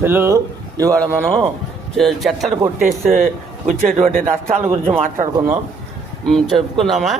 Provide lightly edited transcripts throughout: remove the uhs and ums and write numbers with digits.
పిల్లలు ఇవాళ మనం చెట్లను కొట్టేస్తే వచ్చేటువంటి నష్టాల గురించి మాట్లాడుకుందాం. చెప్పుకుందామా?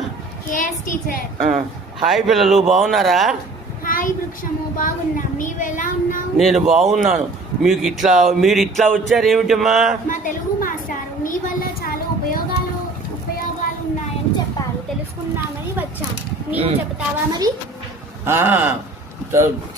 హాయ్ పిల్లలు, బాగున్నారా? హాయ్ వృక్షము, బాగున్నాం. నీవు ఎలా ఉన్నావు? నేను బాగున్నాను. మీరు ఇట్లా వచ్చారు ఏమిటమ్మా? మా తెలుగు మాస్టారు నీ వల్ల చాలా ఉపయోగాలు ఉన్నాయని చెప్పారు, తెలుసుకుందామని వచ్చాం. నీవు చెప్తావా మరి?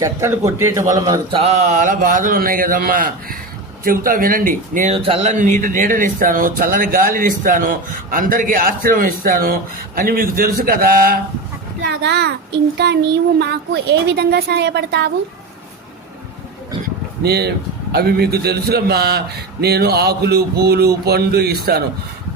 చెట్లను కొట్టేయటం వల్ల మనకు చాలా బాధలు ఉన్నాయి కదమ్మా. చెబుతా వినండి. నేను చల్లని నీడనిస్తాను, చల్లని గాలినిస్తాను, అందరికీ ఆశ్రయం ఇస్తాను అని మీకు తెలుసు కదా. అట్లాగా, ఇంకా నీవు మాకు ఏ విధంగా సహాయపడతావు? అవి మీకు తెలుసుకమ్మా. నేను ఆకులు, పూలు, పండు ఇస్తాను,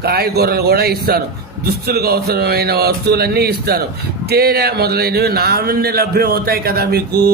కాయగూరలు కూడా ఇస్తాను, దుస్తులకు అవసరమైన వస్తువులన్నీ ఇస్తాను, తేనె మొదలైనవి నా నుండి లభ్యం అవుతాయి కదా మీకు.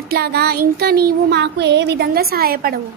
అట్లాగా, ఇంకా నీవు మాకు ఏ విధంగా సహాయపడవు?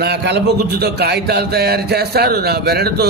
నా కలప గుజ్జుతో కాగితాలు తయారు చేస్తారు, నా బెరడుతో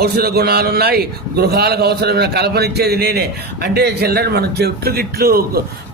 ఔషధ గుణాలున్నాయి, గృహాలకు అవసరమైన కలపనిచ్చేది నేనే. అంటే చిల్లర మనం చెట్లు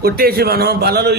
కొట్టేసి మనం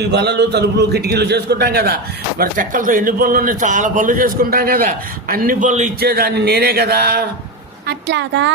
ఈ బలలు, తలుపులు, కిటికీలు చేసుకుంటాం కదా. మరి చెక్కలతో ఎన్ని పనులు ఉన్నాయి, చాలా పనులు చేసుకుంటాం కదా. అన్ని పనులు ఇచ్చేదాన్ని నేనే కదా. అట్లాగా?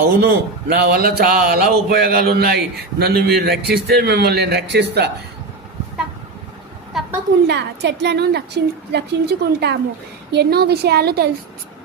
అవును, నా వల్ల చాలా ఉపయోగాలు ఉన్నాయి. నన్ను మీరు రక్షిస్తే మిమ్మల్ని నేను రక్షిస్తా. తప్పకుండా చెట్లను రక్షించుకుంటాము. ఎన్నో విషయాలు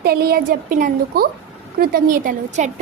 తెలియజెప్పినందుకు కృతజ్ఞతలు. చెట్టు